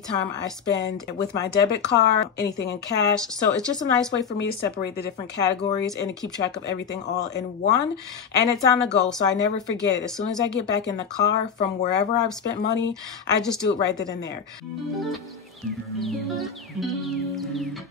Time I spend with my debit card, anything in cash. So it's just a nice way for me to separate the different categories and to keep track of everything all in one. And it's on the go, so I never forget it. As soon as I get back in the car from wherever I've spent money, I just do it right then and there.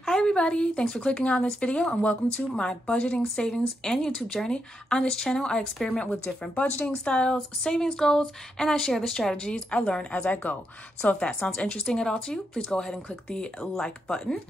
Hi everybody, thanks for clicking on this video and welcome to my budgeting, savings, and YouTube journey. On this channel, I experiment with different budgeting styles, savings goals, and I share the strategies I learn as I go. So if that sounds interesting at all to you, please go ahead and click the like button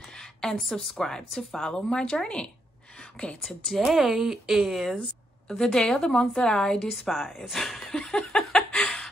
and subscribe to follow my journey. Okay, today is the day of the month that I despise.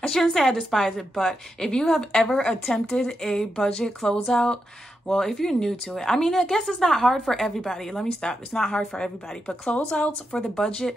I shouldn't say I despise it, but if you have ever attempted a budget closeout, well, if you're new to it, I mean, I guess it's not hard for everybody. Let me stop. It's not hard for everybody, but closeouts for the budget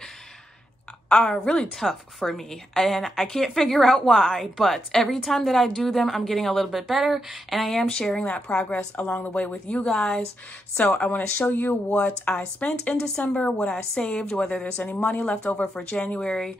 are really tough for me, and I can't figure out why, but every time that I do them, I'm getting a little bit better, and I am sharing that progress along the way with you guys. So I want to show you what I spent in December, what I saved, whether there's any money left over for January,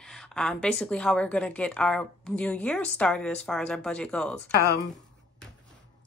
basically how we're going to get our new year started as far as our budget goes.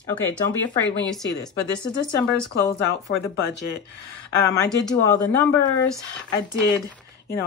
Okay, don't be afraid when you see this, but this is December's closeout for the budget. I did do all the numbers. I did,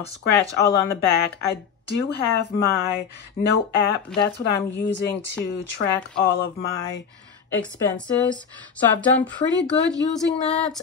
scratch all on the back. I do have my note app. That's what I'm using to track all of my expenses. So I've done pretty good using that.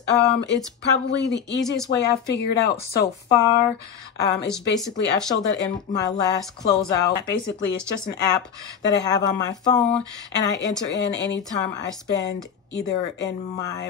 It's probably the easiest way I've figured out so far. It's basically, I showed that in my last closeout. Basically, it's just an app that I have on my phone, and I enter in anytime I spend either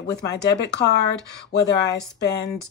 with my debit card, whether I spend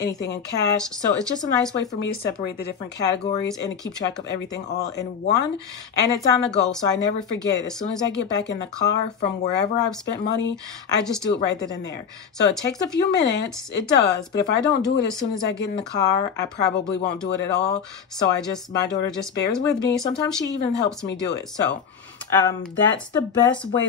anything in cash. So it's just a nice way for me to separate the different categories and to keep track of everything all in one. And it's on the go, so I never forget it. As soon as I get back in the car from wherever I've spent money, I just do it right then and there. So it takes a few minutes, it does, but if I don't do it as soon as I get in the car, I probably won't do it at all. So my daughter just bears with me. Sometimes she even helps me do it. So that's the best way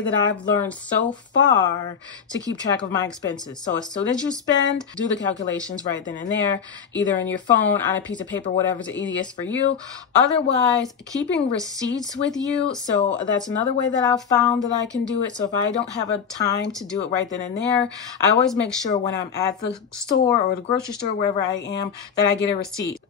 that I've learned so far to keep track of my expenses. So as soon as you spend, do the calculations right then and there, either in your phone, on a piece of paper, whatever's the easiest for you. Otherwise, keeping receipts with you. So that's another way that I've found that I can do it. So if I don't have a time to do it right then and there, I always make sure when I'm at the store or the grocery store, wherever I am, that I get a receipt.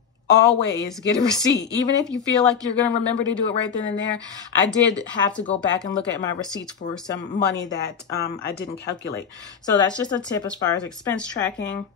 Always get a receipt. Even if you feel like you're going to remember to do it right then and there, I did have to go back and look at my receipts for some money that I didn't calculate. So that's just a tip as far as expense tracking,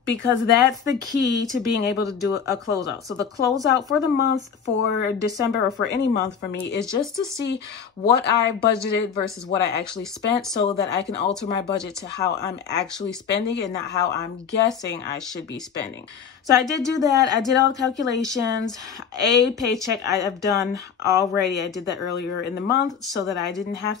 because that's the key to being able to do a closeout. So the closeout for the month for December, or for any month for me, is just to see what I budgeted versus what I actually spent, so that I can alter my budget to how I'm actually spending and not how I'm guessing I should be spending. So I did do that. I did all the calculations. A paycheck I have done already. I did that earlier in the month so that I didn't have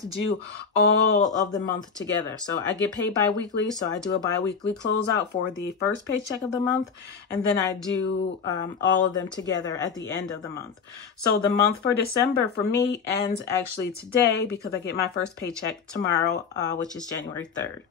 to do all of the month together. So I get paid bi-weekly. So I do a bi-weekly closeout for the first paycheck of the month. And then I do all of them together at the end of the month. So the month for December for me ends actually today, because I get my first paycheck tomorrow, which is January 3rd.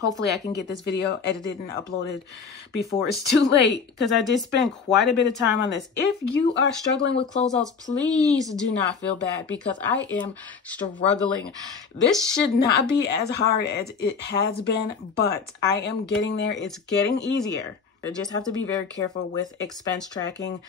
Hopefully I can get this video edited and uploaded before it's too late, because I did spend quite a bit of time on this. If you are struggling with closeouts, please do not feel bad, because I am struggling. This should not be as hard as it has been, but I am getting there. It's getting easier. I just have to be very careful with expense tracking.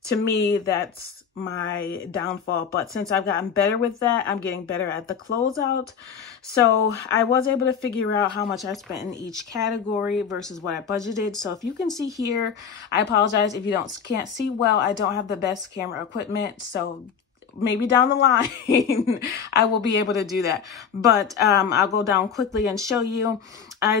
To me, that's my downfall. But since I've gotten better with that, I'm getting better at the closeout. So I was able to figure out how much I spent in each category versus what I budgeted. So if you can see here, I apologize if you can't see well. I don't have the best camera equipment, so maybe down the line I will be able to do that. But I'll go down quickly and show you. I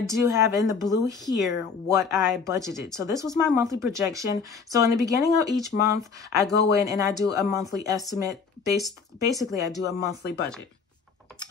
do have in the blue here what I budgeted. So this was my monthly projection. So in the beginning of each month, I go in and I do a monthly estimate. Basically, I do a monthly budget.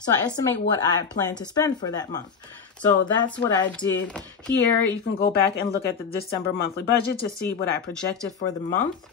So I estimate what I plan to spend for that month. So that's what I did here. You can go back and look at the December monthly budget to see what I projected for the month.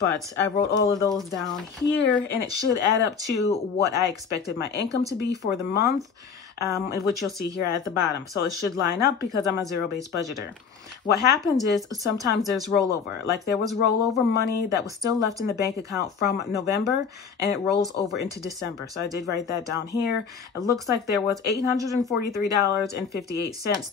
But I wrote all of those down here, and it should add up to what I expected my income to be for the month. which you'll see here at the bottom. So it should line up because I'm a zero-based budgeter. What happens is sometimes there's rollover. Like there was rollover money that was still left in the bank account from November, and it rolls over into December. So I did write that down here. It looks like there was $843.58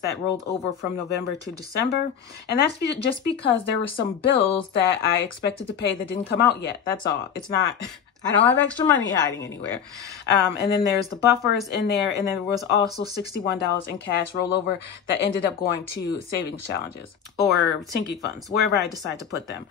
that rolled over from November to December. And that's just because there were some bills that I expected to pay that didn't come out yet. That's all. It's not... I don't have extra money hiding anywhere. And then there's the buffers in there. And then there was also $61 in cash rollover that ended up going to savings challenges or sinking funds, wherever I decide to put them.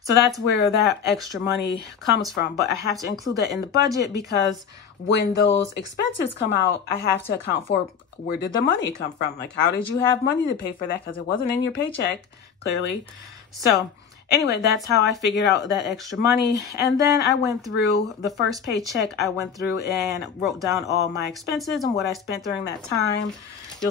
So that's where that extra money comes from. But I have to include that in the budget because when those expenses come out, I have to account for where did the money come from? Like, how did you have money to pay for that? Because it wasn't in your paycheck, clearly. So anyway, that's how I figured out that extra money. And then I went through the first paycheck. I went through and wrote down all my expenses and what I spent during that time. You'll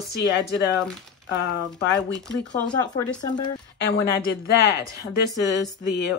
see I did a bi-weekly closeout for December. And when I did that, this is the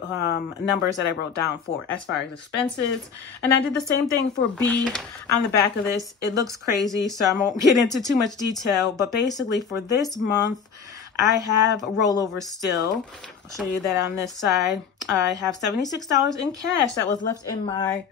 numbers that I wrote down for as far as expenses. And I did the same thing for B on the back of this. It looks crazy, so I won't get into too much detail. But basically for this month, I have rollover still. I'll show you that on this side. I have $76 in cash that was left in my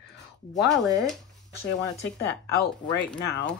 wallet. Actually, I want to take that out right now.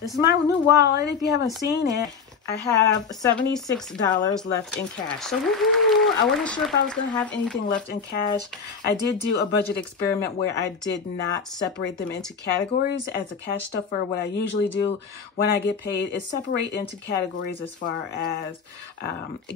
This is my new wallet. If you haven't seen it, I have $76 left in cash. So I wasn't sure if I was going to have anything left in cash. I did do a budget experiment where I did not separate them into categories as a cash stuffer. What I usually do when I get paid is separate into categories as far as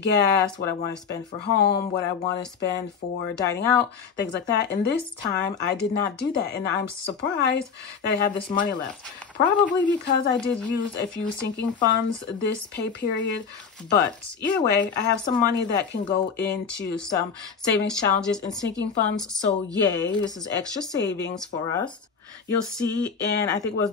gas, what I want to spend for home, what I want to spend for dining out, things like that. And this time I did not do that. And I'm surprised that I have this money left. Probably because I did use a few sinking funds this pay period, but either way, I have some money that can go into some savings challenges and sinking funds. So yay, this is extra savings for us. You'll see in, I think it was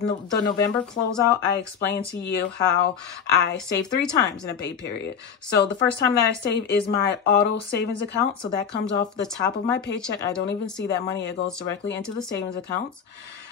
the November closeout, I explained to you how I save 3 times in a pay period. So the first time that I save is my auto savings account. So that comes off the top of my paycheck. I don't even see that money. It goes directly into the savings accounts.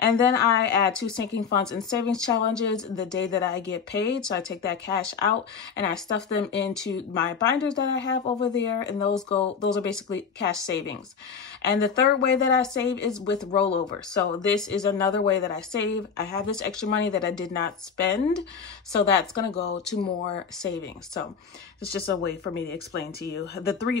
And then I add 2 sinking funds and savings challenges the day that I get paid. So I take that cash out and I stuff them into my binders that I have over there. And those are basically cash savings. And the third way that I save is with rollover. So this is another way that I save. I have this extra money that I did not spend. So that's going to go to more savings. So it's just a way for me to explain to you the 3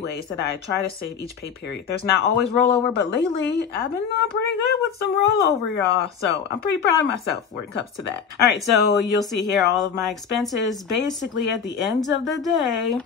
ways that I try to save each pay period. There's not always rollover, but lately I've been doing pretty good with some rollover, y'all. So I'm pretty proud of myself when it comes to that. All right, so you'll see here all of my expenses. Basically, at the end of the day,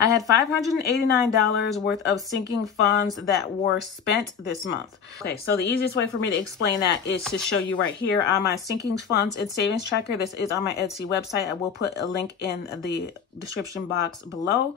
I had $589 worth of sinking funds that were spent this month. Okay, so the easiest way for me to explain that is to show you right here on my sinking funds and savings tracker. This is on my Etsy website. I will put a link in the description box below.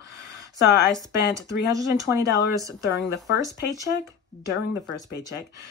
So I spent $320 during the first paycheck,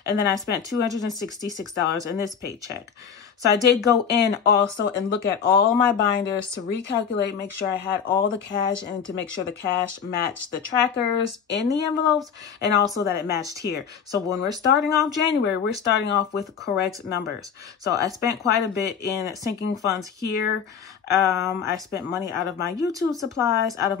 and then I spent $266 in this paycheck. So I did go in also and look at all my binders to recalculate, make sure I had all the cash and to make sure the cash matched the trackers in the envelopes and also that it matched here. So when we're starting off January, we're starting off with correct numbers. So I spent quite a bit in sinking funds here. I spent money out of my YouTube supplies, out of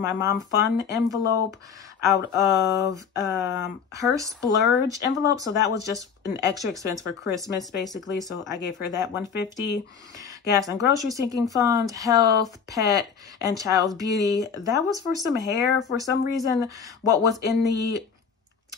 my mom fun envelope, out of her splurge envelope. So that was just an extra expense for Christmas, basically. So I gave her that $150. Gas and grocery sinking fund, health, pet, and child's beauty. That was for some hair. For some reason, what was in the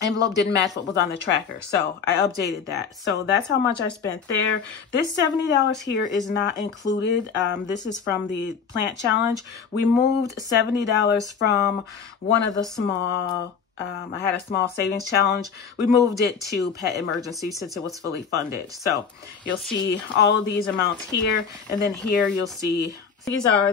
envelope didn't match what was on the tracker, so I updated that. So that's how much I spent there. This $70 here is not included. This is from the plant challenge. We moved $70 from one of the small I had a small savings challenge. We moved it to pet emergency since it was fully funded. So you'll see all of these amounts here, and then here you'll see these are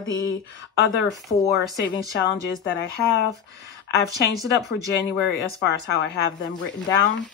the other 4 savings challenges that I have. I've changed it up for January as far as how I have them written down.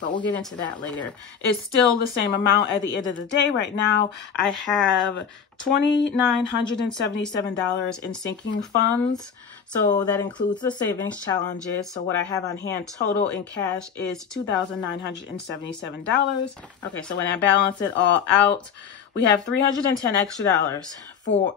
but we'll get into that later. It's still the same amount at the end of the day. Right now, I have $2,977 in sinking funds. So that includes the savings challenges. So what I have on hand total in cash is $2,977. Okay, so when I balance it all out, we have $310 extra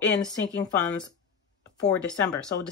in sinking funds for December. So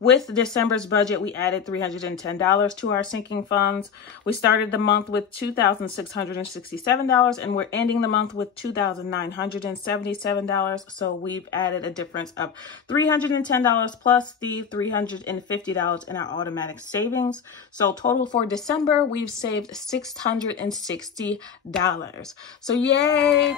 with December's budget, we added $310 to our sinking funds. We started the month with $2,667 and we're ending the month with $2,977. So we've added a difference of $310 plus the $350 in our automatic savings. So total for December, we've saved $660. So yay,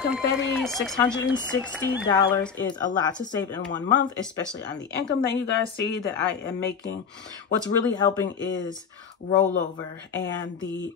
confetti, $660 is a lot to save in 1 month, especially on the income that you guys see that I am making. What's really helping is rollover and the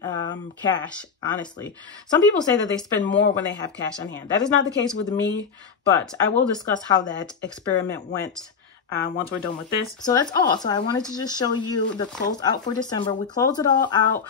cash, honestly. Some people say that they spend more when they have cash on hand. That is not the case with me, but I will discuss how that experiment went once we're done with this. So that's all. So I wanted to just show you the close out for December. We closed it all out.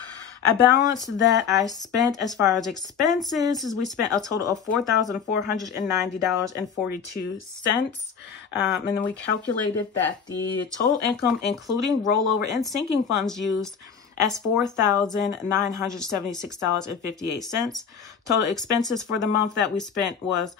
I balanced that I spent as far as expenses is we spent a total of $4,490.42. And then we calculated that the total income, including rollover and sinking funds used, as $4,976.58. Total expenses for the month that we spent was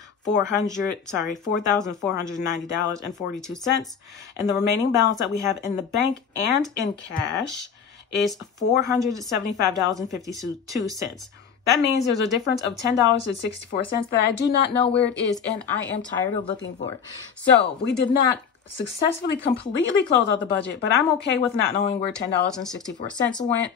$4,490.42. And the remaining balance that we have in the bank and in cash is $475.52. That means there's a difference of $10.64 that I do not know where it is, and I am tired of looking for it. So we did not successfully completely close out the budget, but I'm okay with not knowing where $10.64 went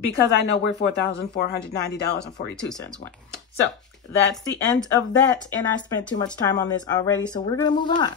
because I know where $4,490.42 went. So that's the end of that, and I spent too much time on this already, so we're gonna move on.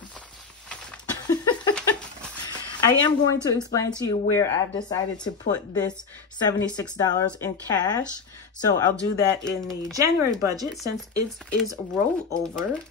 I am going to explain to you where I've decided to put this $76 in cash. So I'll do that in the January budget since it is rollover.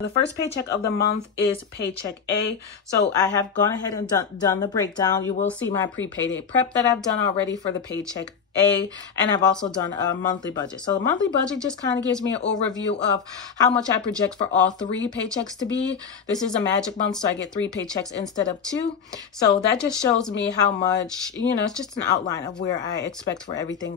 The first paycheck of the month is paycheck A. So I have gone ahead and done the breakdown. You will see my pre-payday prep that I've done already for the paycheck A, and I've also done a monthly budget. So the monthly budget just kind of gives me an overview of how much I project for all 3 paychecks to be. This is a magic month, so I get 3 paychecks instead of 2. So that just shows me how much, you know, it's just an outline of where I expect for everything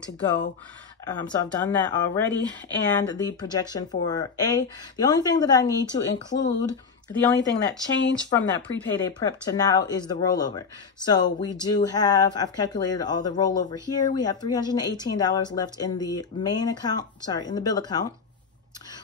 to go. So I've done that already, and the projection for A. The only thing that I need to include, the only thing that changed from that pre-payday prep to now is the rollover. So we do have, I've calculated all the rollover here. We have $318 left in the main account, in the bill account.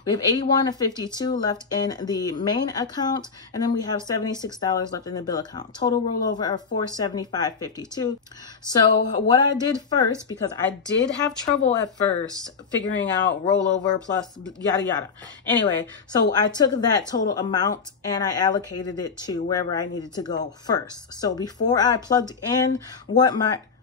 We have $81.52 left in the main account, and then we have $76 left in the bill account. Total rollover of $475.52. So what I did first, because I did have trouble at first figuring out rollover plus yada yada. Anyway, so I took that total amount and I allocated it to wherever I needed to go first. So before I plugged in what my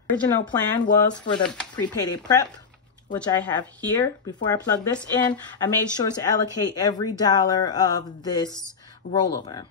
original plan was for the pre-payday prep, which I have here, before I plug this in, I made sure to allocate every dollar of this rollover.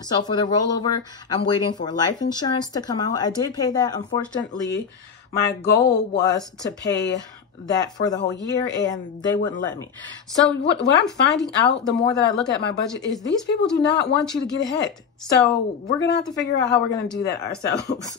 So for the rollover, I'm waiting for life insurance to come out. I did pay that. Unfortunately, my goal was to pay that for the whole year and they wouldn't let me. So what I'm finding out the more that I look at my budget is these people do not want you to get ahead. So we're going to have to figure out how we're going to do that ourselves.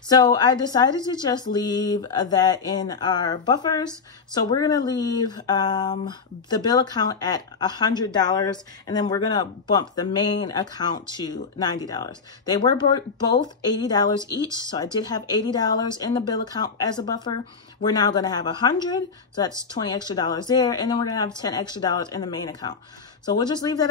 So I decided to just leave that in our buffers. So we're going to leave the bill account at $100, and then we're going to bump the main account to $90. They were both $80 each. So I did have $80 in the bill account as a buffer. We're now going to have $100. So that's $20 extra there. And then we're going to have $10 extra in the main account. So we'll just leave that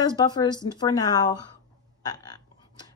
as buffers for now.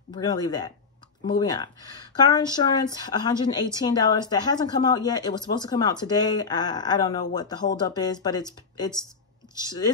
We're going to leave that. Moving on. Car insurance, $118. That hasn't come out yet. It was supposed to come out today. I don't know what the holdup is, but it's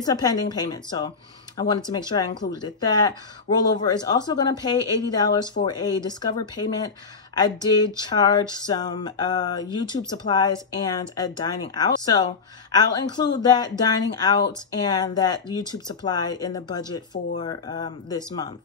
a pending payment. So I wanted to make sure I included it. That rollover is also going to pay $80 for a Discover payment. I did charge some YouTube supplies and a dining out. So I'll include that dining out and that YouTube supply in the budget for this month.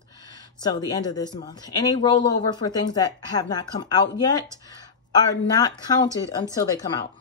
So the end of this month. Any rollover for things that have not come out yet are not counted until they come out.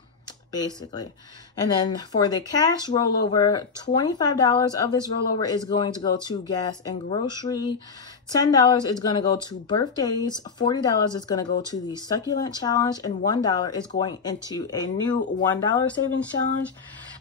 basically. And then for the cash rollover, $25 of this rollover is going to go to gas and grocery. $10 is going to go to birthdays. $40 is going to go to the succulent challenge, and $1 is going into a new $1 savings challenge.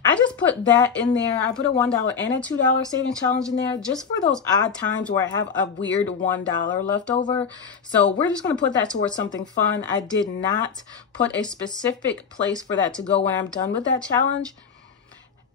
I just put that in there. I put a $1 and a $2 savings challenge in there just for those odd times where I have a weird $1 left over. So we're just going to put that towards something fun. I did not put a specific place for that to go when I'm done with that challenge.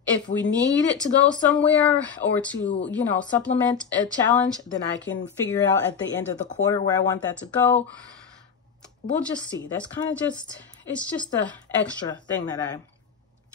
If we need it to go somewhere or to, you know, supplement a challenge, then I can figure it out at the end of the quarter where I want that to go. We'll just see. That's kind of just, it's just the extra thing that I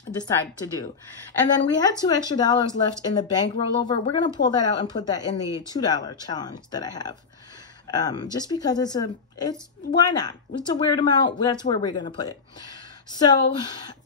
decided to do. And then we had $2 extra left in the bank rollover. We're going to pull that out and put that in the $2 challenge that I have. Just because it's why not? It's a weird amount. That's where we're going to put it. So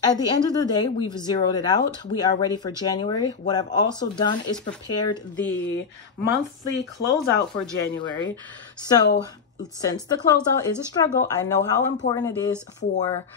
at the end of the day, we've zeroed it out. We are ready for January. What I've also done is prepared the monthly closeout for January. So since the closeout is a struggle, I know how important it is for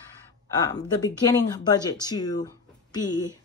the beginning budget to be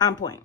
on point.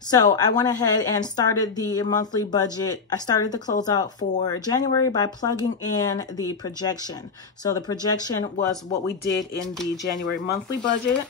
So I went ahead and started the monthly budget. I started the closeout for January by plugging in the projection. So the projection was what we did in the January monthly budget.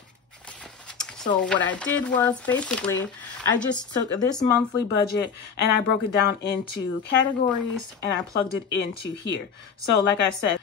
So what I did was basically, I just took this monthly budget and I broke it down into categories and I plugged it into here. So like I said,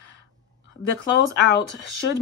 the closeout should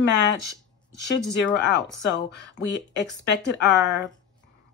zero out. So we expected our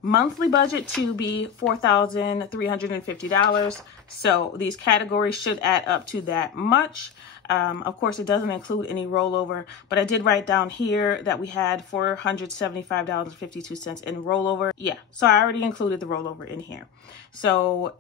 monthly budget to be $4,350. So these categories should add up to that much. Of course, it doesn't include any rollover, but I did write down here that we had $475.52 in rollover. Yeah, so I already included the rollover in here. So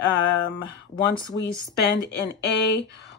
once we spend in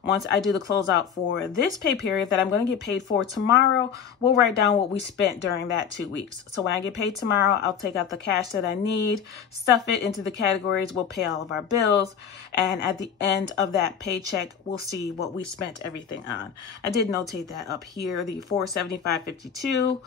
once I do the closeout for this pay period that I'm going to get paid for tomorrow, we'll write down what we spent during that 2 weeks. So when I get paid tomorrow, I'll take out the cash that I need, stuff it into the categories, we'll pay all of our bills, and at the end of that paycheck, we'll see what we spent everything on. I did notate that up here, the $475.52,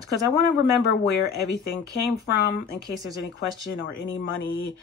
because I want to remember where everything came from in case there's any question or any money.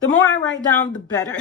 The more I write down, the better,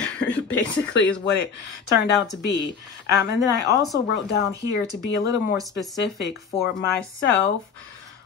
basically, is what it turned out to be. And then I also wrote down here to be a little more specific for myself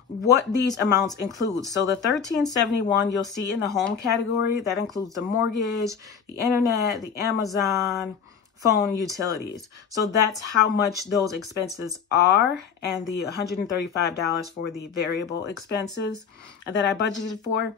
what these amounts include. So the $1,371 you'll see in the home category, that includes the mortgage, the internet, the Amazon, phone, utilities. So that's how much those expenses are, and the $135 for the variable expenses that I budgeted for.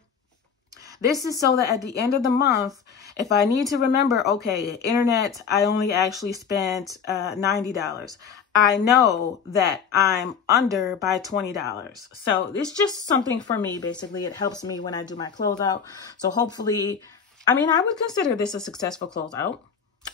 This is so that at the end of the month, if I need to remember, okay, internet, I only actually spent $90. I know that I'm under by $20. So it's just something for me, basically. It helps me when I do my closeout. So hopefully, I mean, I would consider this a successful closeout.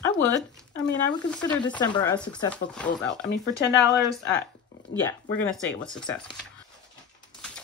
I would. I mean, I would consider December a successful closeout. I mean, for $10, yeah, we're going to say it was successful.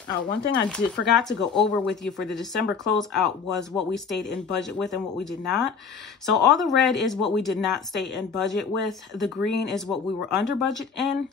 One thing I forgot to go over with you for the December closeout was what we stayed in budget with and what we did not. So all the red is what we did not stay in budget with. The green is what we were under budget in.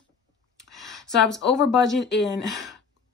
So I was over budget in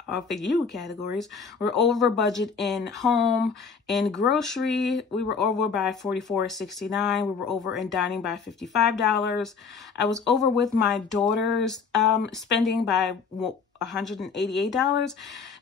for you categories. We're over budget in home. In grocery, we were over by $44.69. We were over in dining by $55. I was over with my daughter's spending by $188.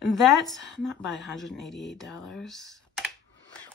That's not by $188.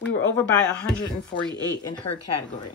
We were over by $148 in her category.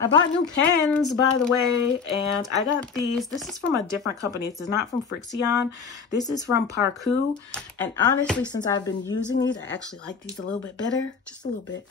I bought new pens, by the way, and I got these. This is from a different company. This is not from Frixion. This is from Parku. And honestly, since I've been using these, I actually like these a little bit better. Just a little bit.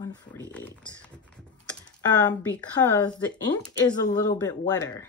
$148. Because the ink is a little bit wetter,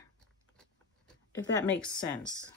if that makes sense.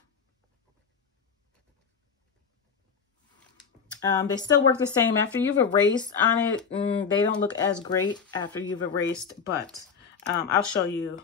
They still work the same after you've erased on it. They don't look as great after you've erased, but I'll show you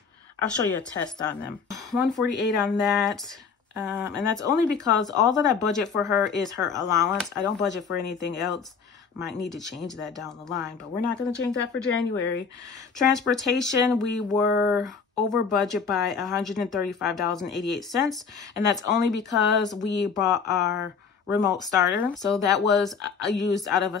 a test on them. $148 on that. And that's only because all that I budget for her is her allowance. I don't budget for anything else. Might need to change that down the line, but we're not going to change that for January. Transportation, we were over budget by $135.88. And that's only because we bought our remote starter. So that was used out of a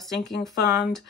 sinking fund.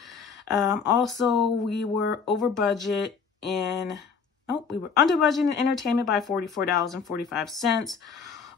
Also, we were over budget in, we were under budget in entertainment by $44.45.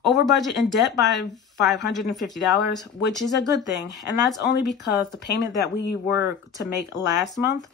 Over budget in debt by $550, which is a good thing. And that's only because the payment that we were to make last month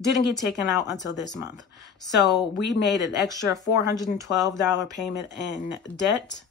didn't get taken out until this month. So we made an extra $412 payment in debt.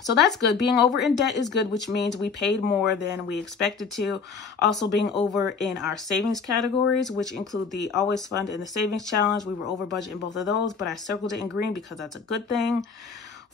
So that's good. Being over in debt is good, which means we paid more than we expected to. Also being over in our savings categories, which include the Always Fund and the Savings Challenge. We were over budget in both of those, but I circled it in green because that's a good thing.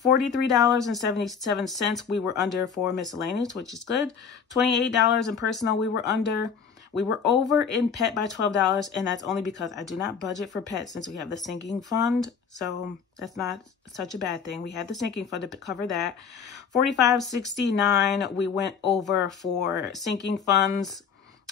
$43.77 we were under for miscellaneous, which is good. $28 in personal we were under. We were over in pet by $12, and that's only because I do not budget for pets since we have the sinking fund. So that's not such a bad thing. We had the sinking fund to cover that. $45.69 we went over for sinking funds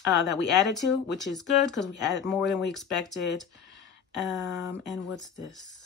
that we added to, which is good because we added more than we expected. And what's this?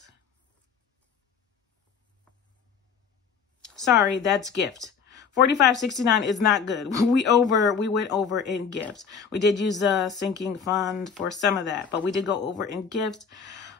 Sorry, that's gift. $45.69 is not good. We went over in gift. We did use the sinking fund for some of that, but we did go over in gift.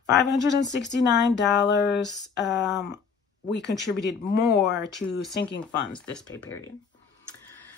$569. We contributed more to sinking funds this pay period.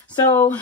So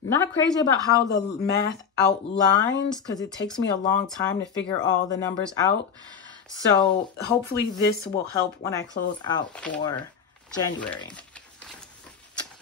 not crazy about how the math outlines because it takes me a long time to figure all the numbers out. So hopefully this will help when I close out for January.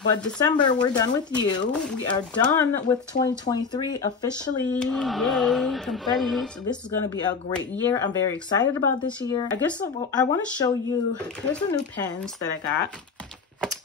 But December, we're done with you. We are done with 2023 officially. Yay, confetti. So this is going to be a great year. I'm very excited about this year. I guess I want to show you, here's the new pens that I got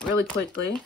really quickly.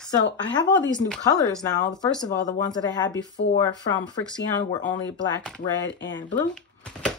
So I have all these new colors now. First of all, the ones that I had before from Frixion were only black, red, and blue.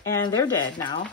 And they're dead now.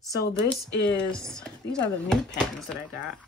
So these are the new pens that I got.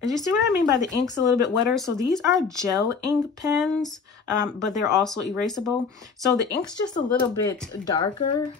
And you see what I mean by the ink's a little bit wetter? So these are gel ink pens, but they're also erasable. So the ink's just a little bit darker.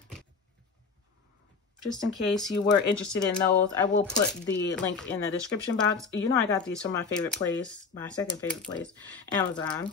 Just in case you were interested in those, I will put the link in the description box. You know I got these from my favorite place, my second favorite place, Amazon.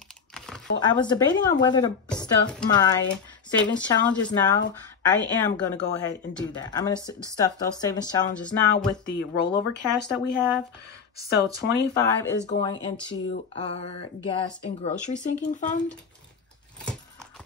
Well, I was debating on whether to stuff my savings challenges now. I am going to go ahead and do that. I'm going to stuff those savings challenges now with the rollover cash that we have. So 25 is going into our gas and grocery sinking fund.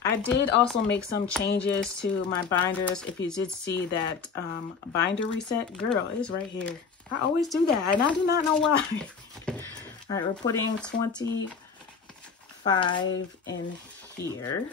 I did also make some changes to my binders. If you did see that binder reset, girl, it's right here. I always do that and I do not know why. All right, we're putting 25 in here.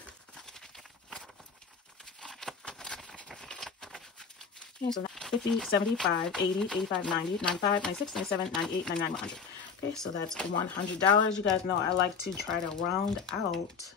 Okay, so 50, 75, 80, 85, 90, 95, 96, 97, 98, 99, 100. Okay, so that's $100. You guys know I like to try to round out,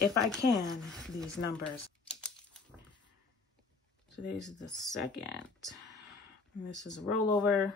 if I can, these numbers. Today's the 2nd. And this is a rollover.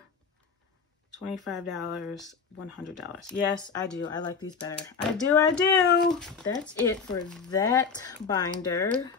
$25, $100. Yes, I do. I like these better. I do. That's it for that binder.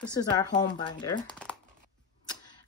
This is our home binder.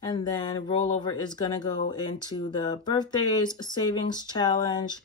And then rollover is going to go into the birthdays savings challenge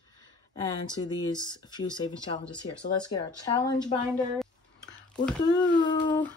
and to these few savings challenges here. So let's get our challenge binder. Woohoo!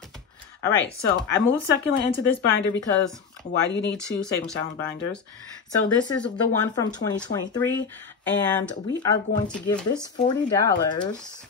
All right, so I moved succulent into this binder because why do you need 2 savings challenge binders? So this is the one from 2023, and we are going to give this $40.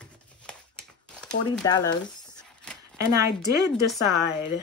And I did decide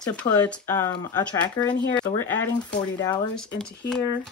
to put a tracker in here. So we're adding $40 into here.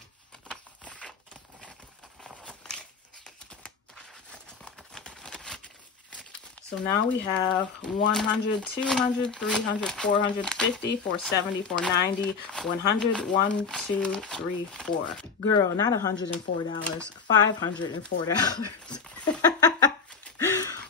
So now we have 100, 200, 300, 450, 470, 490, 100, 1, 2, 3, 4. Girl, not $104, $504.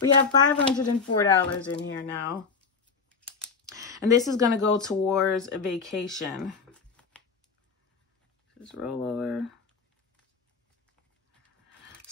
We have $504 in here now. And this is going to go towards a vacation. Just roll over.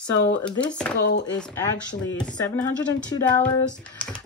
So this goal is actually $702.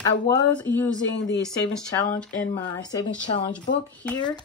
I was using the savings challenge in my savings challenge book here,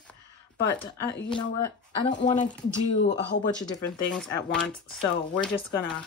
but you know what? I don't want to do a whole bunch of different things at once. So we're just gonna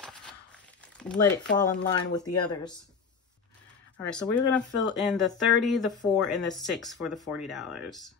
let it fall in line with the others. All right, so we're gonna fill in the 30, the 4, and the 6 for the $40.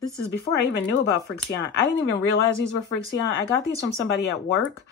This is before I even knew about Frixion. I didn't even realize these were Frixion. I got these from somebody at work.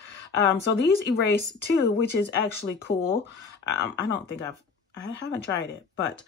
So these erase too, which is actually cool. I don't think I haven't tried it, but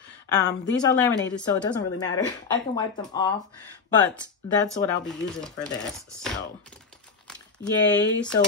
these are laminated, so it doesn't really matter. I can wipe them off, but that's what I'll be using for this. So yay. So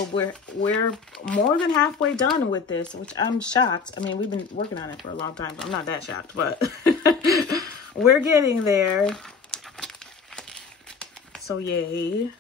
we're more than halfway done with this, which I'm shocked. I mean, we've been working on it for a long time, but I'm not that shocked, but we're getting there. So yay.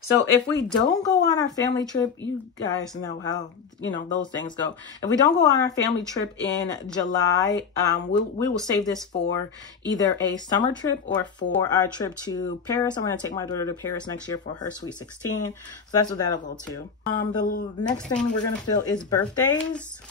So if we don't go on our family trip, you guys know how, you know, those things go. If we don't go on our family trip in July, we will save this for either a summer trip or for our trip to Paris. I'm going to take my daughter to Paris next year for her Sweet 16. So that's what that'll go to. The next thing we're going to fill is birthdays.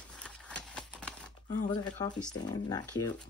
Oh, look at the coffee stand. Not cute.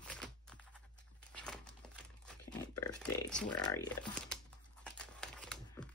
Okay, birthdays. Where are you?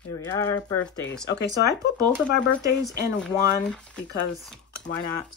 Here we are, birthdays. Okay, so I put both of our birthdays in one because why not?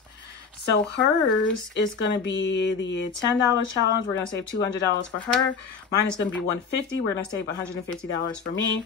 So hers is going to be the $10 challenge. We're going to save $200 for her. Mine is going to be $150. We're going to save $150 for me.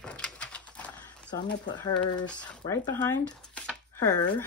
So I'm going to put hers right behind her.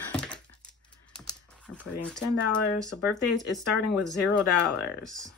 I'm putting $10. So birthdays is starting with $0. This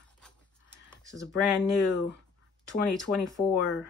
is a brand new 2024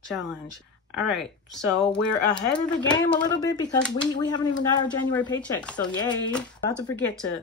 challenge. All right, so we're ahead of the game a little bit because we haven't even got our January paycheck. So yay, about to forget to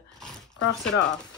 cross it off.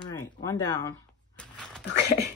All right, one down. Okay,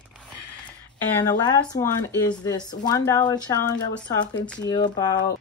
and the last one is this $1 challenge I was talking to you about.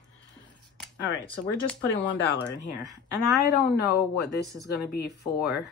All right, so we're just putting $1 in here. And I don't know what this is gonna be for.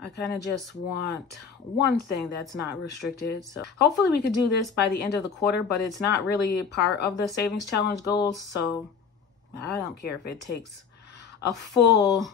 I kind of just want one thing that's not restricted. So hopefully we could do this by the end of the quarter, but it's not really part of the savings challenge goals. So I don't care if it takes a full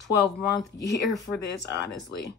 12-month year for this, honestly.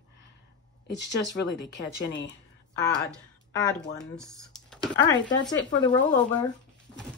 It's just really to catch any odd ones. All right, that's it for the rollover.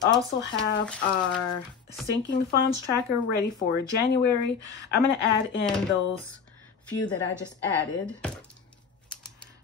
Also have our sinking funds tracker ready for January. I'm gonna add in those few that I just added.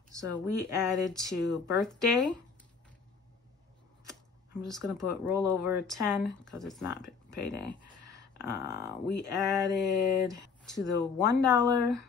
So we added to birthday. I'm just gonna put rollover 10 because it's not payday. We added to the $1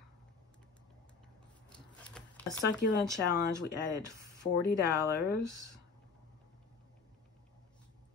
a succulent challenge. We added $40.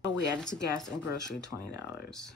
We added to gas and grocery $20.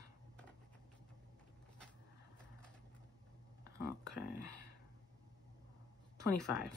Okay, 25.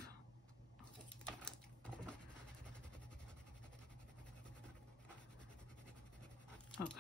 Okay,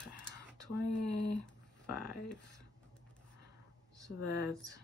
25. So that's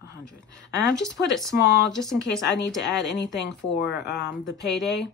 100. And I've just put it small just in case I need to add anything for the payday.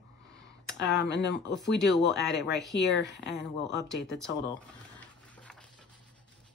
And then if we do, we'll add it right here and we'll update the total.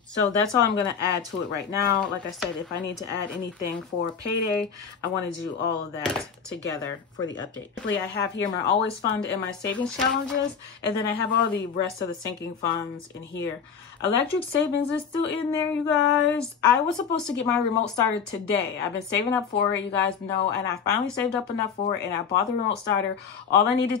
So that's all I'm going to add to it right now. Like I said, if I need to add anything for payday, I want to do all of that together for the update. I have here my always fund and my savings challenges, and then I have all the rest of the sinking funds in here. Electric savings is still in there, you guys. I was supposed to get my remote started today. I've been saving up for it, you guys know, and I finally saved up enough for it, and I bought the remote starter. All I needed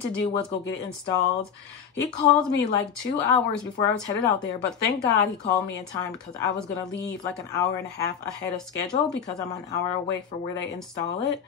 to do was go get it installed. He called me like 2 hours before I was headed out there, but thank God he called me in time because I was going to leave like an hour and a half ahead of schedule because I'm an hour away from where they install it.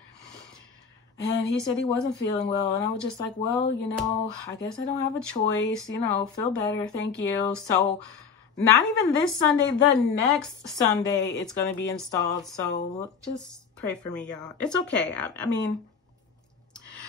And he said he wasn't feeling well, and I was just like, well, you know, I guess I don't have a choice, you know, feel better, thank you. So not even this Sunday, the next Sunday, it's going to be installed. So just pray for me, y'all. It's okay. I mean,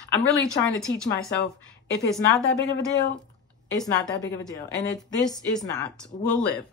I'm really trying to teach myself, if it's not that big of a deal, it's not that big of a deal. And if this is not, we'll live.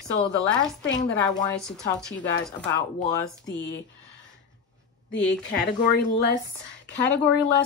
So the last thing that I wanted to talk to you guys about was the the category less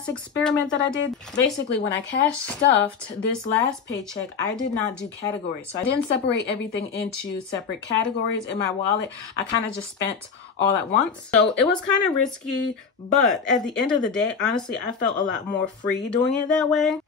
experiment that I did. Basically, when I cash stuffed this last paycheck, I did not do categories. So I didn't separate everything into separate categories in my wallet. I kind of just spent all at once. So it was kind of risky, but at the end of the day, honestly, I felt a lot more free doing it that way.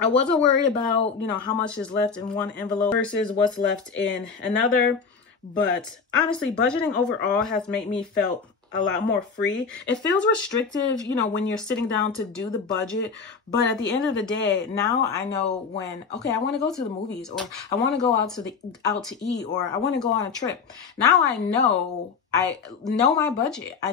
I wasn't worried about, you know, how much is left in one envelope versus what's left in another. But honestly, budgeting overall has made me felt a lot more free. It feels restrictive, you know, when you're sitting down to do the budget, but at the end of the day, now I know when, okay, I want to go to the movies, or I want to go out to eat, or I want to go on a trip. Now I know my budget. I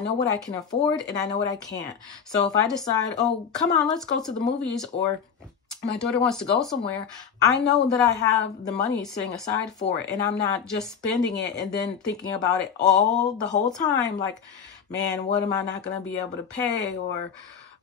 know what I can afford and I know what I can't. So if I decide, oh, come on, let's go to the movies, or my daughter wants to go somewhere, I know that I have the money sitting aside for it, and I'm not just spending it and then thinking about it the whole time, like, man, what am I not going to be able to pay? Or,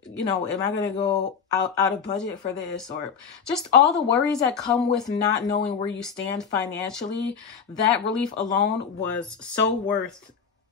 you know, am I going to go out of budget for this? Or just all the worries that come with not knowing where you stand financially. That relief alone was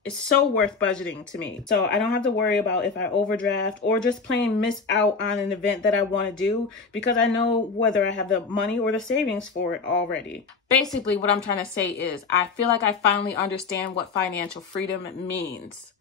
it's so worth budgeting to me. So I don't have to worry about if I overdraft or just plain miss out on an event that I want to do, because I know whether I have the money or the savings for it already. Basically, what I'm trying to say is I feel like I finally understand what financial freedom means.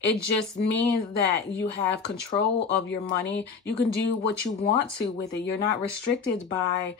It just means that you have control of your money. You can do what you want to with it. You're not restricted by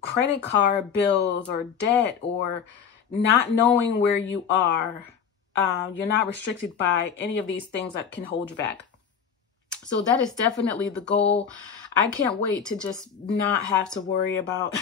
credit card bills or debt or not knowing where you are. You're not restricted by any of these things that can hold you back. So that is definitely the goal. I can't wait to just not have to worry about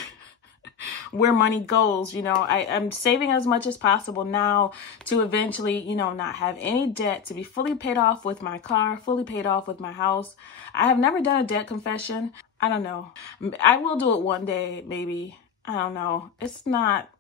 where money goes. You know, I'm saving as much as possible now to eventually, you know, not have any debt, to be fully paid off with my car, fully paid off with my house. I have never done a debt confession. I don't know. I will do it one day, maybe. I don't know. It's not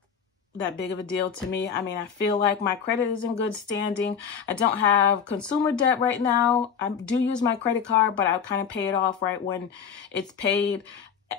that big of a deal to me. I mean, I feel like my credit is in good standing. I don't have consumer debt right now. I do use my credit card, but I kind of pay it off right when it's paid.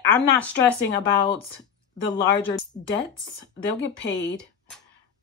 I'm not stressing about the larger debts. They'll get paid.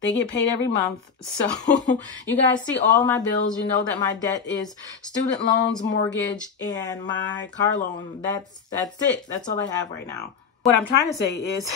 They get paid every month. So you guys see all my bills. You know that my debt is student loans, mortgage, and my car loan. That's it. That's all I have right now. What I'm trying to say is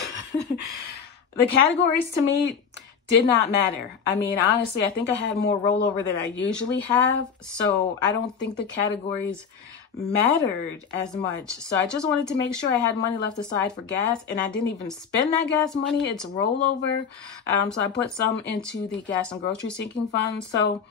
the categories to me did not matter. I mean, honestly, I think I had more rollover than I usually have. So I don't think the categories mattered as much. So I just wanted to make sure I had money left aside for gas, and I didn't even spend that gas money. It's rollover. So I put some into the gas and grocery sinking fund. So,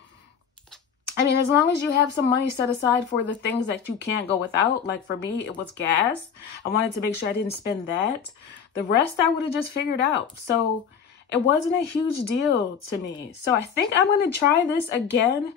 I mean, as long as you have some money set aside for the things that you can't go without, like for me, it was gas. I wanted to make sure I didn't spend that. The rest I would have just figured out. So it wasn't a huge deal to me. So I think I'm going to try this again,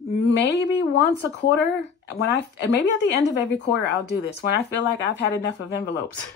maybe once a quarter. Maybe at the end of every quarter, I'll do this when I feel like I've had enough of envelopes.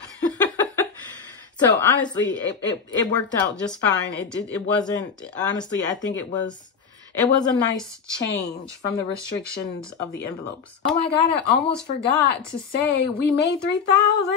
So honestly, it worked out just fine. It wasn't, honestly, I think it was a nice change from the restrictions of the envelopes. Oh my God, I almost forgot to say we made 3,000.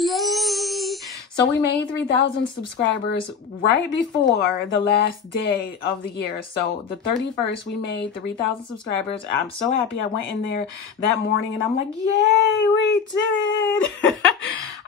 Yay! So we made 3,000 subscribers right before the last day of the year. So the 31st, we made 3,000 subscribers. I'm so happy. I went in there that morning and I'm like, yay, we did it.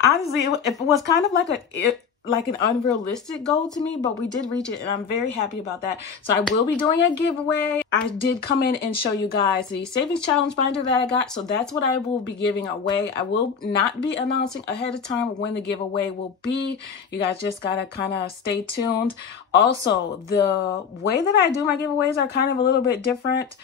Honestly, it was kind of like an unrealistic goal to me, but we did reach it and I'm very happy about that. So I will be doing a giveaway. I did come in and show you guys the savings challenge binder that I got. So that's what I will be giving away. I will not be announcing ahead of time when the giveaway will be. You guys just gotta kind of stay tuned. Also, the way that I do my giveaways are kind of a little bit different.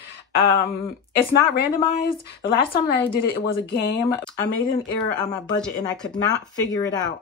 It's not randomized. The last time that I did it, it was a game. I made an error on my budget and I could not figure it out.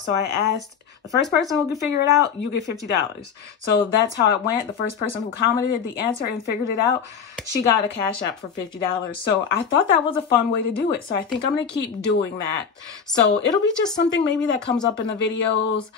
So I asked the first person who could figure it out, you get $50. So that's how it went. The first person who commented the answer and figured it out, she got a Cash App for $50. So I thought that was a fun way to do it. So I think I'm going to keep doing that. So it'll be just something maybe that comes up in the videos.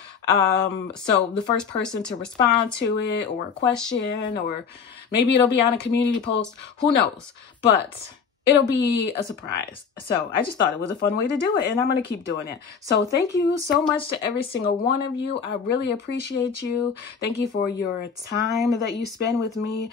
So the first person to respond to it, or a question, or maybe it'll be on a community post, who knows, but it'll be a surprise. So I just thought it was a fun way to do it, and I'm going to keep doing it. So thank you so much to every single one of you. I really appreciate you. Thank you for your time that you spend with me.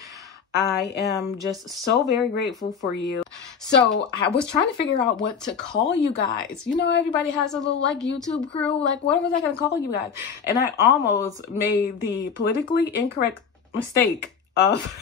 I am just so very grateful for you. So I was trying to figure out what to call you guys. You know, everybody has a little like YouTube crew. Like, what was I going to call you guys? And I almost made the politically incorrect mistake of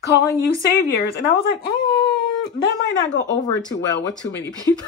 calling you saviors. And I was like, that might not go over too well with too many people.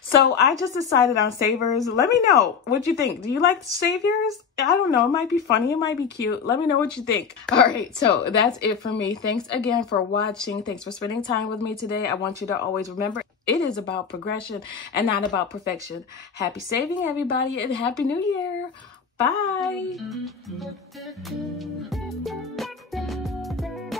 So I just decided on savers. Let me know what you think. Do you like saviors? I don't know. It might be funny. It might be cute. Let me know what you think. All right. So that's it for me. Thanks again for watching. Thanks for spending time with me today. I want you to always remember it is about progression and not about perfection. Happy saving, everybody, and Happy New Year. Bye.